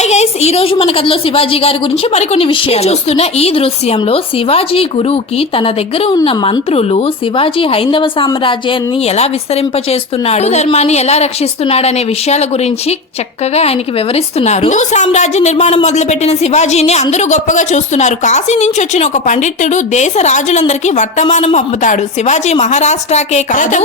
Hi guys, ఈ రోజు మన కథలో శివాజీ గారి గురించి మరికొన్ని విషయాలు చూస్తున్న ఈ దృశ్యంలో శివాజీ గురువుకి తన దగ్గర ఉన్న మంత్రులు శివాజీ హైందవ సామ్రాజ్యాన్ని ఎలా విస్తరింపచేస్తున్నాడు, ధర్మాన్ని ఎలా రక్షిస్తున్నాడు అనే విషయాల గురించి చక్కగా ఆయనకి వివరిస్తున్నారు. హిందూ సామ్రాజ్య నిర్మాణం మొదలుపెట్టిన శివాజీని అందరూ గొప్పగా చూస్తున్నారు. కాశీ నుంచి వచ్చిన ఒక పండితుడు దేశ రాజులందరికీ వర్తమానం పంపుతాడు. శివాజీ మహారాష్ట్రకే కాదు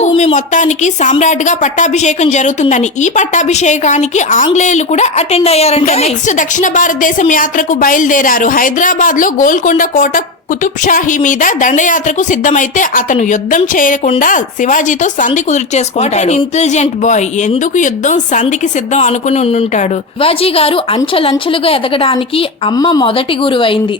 భూమి మొత్తానికి సామ్రాట్ గా పట్టాభిషేకం జరుగుతుందని. ఈ పట్టాభిషేకానికి ఆంగ్లేయులు కూడా అటెండ్ అయ్యారంట. నెక్స్ట్ దక్షిణ భారతదేశం యాత్రకు బయలుదేరారు. హైదరాబాద్ లో గోల్కొండ కోట కుతుబ్ షాహీ మీద దండయాత్రకు సిద్ధమైతే అతను యుద్ధం చేయకుండా శివాజీతో సంధి కుదుర్చేసుకుంటాడు. ఇంటెలిజెంట్ బాయ్, ఎందుకు యుద్ధం, సంధికి సిద్ధం అనుకుని ఉండుంటాడు. శివాజీ గారు అంచెలంచెలుగా ఎదగడానికి అమ్మ మొదటి గురువైంది.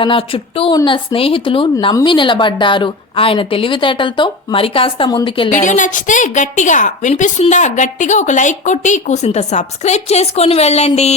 తన చుట్టూ ఉన్న స్నేహితులు నమ్మి నిలబడ్డారు. ఆయన తెలివితేటలతో మరి కాస్త ముందుకెళ్ళారు. వీడియో నచ్చితే గట్టిగా వినిపిస్తుందా, గట్టిగా ఒక లైక్ కొట్టి కూసింత సబ్స్క్రైబ్ చేసుకొని వెళ్ళండి.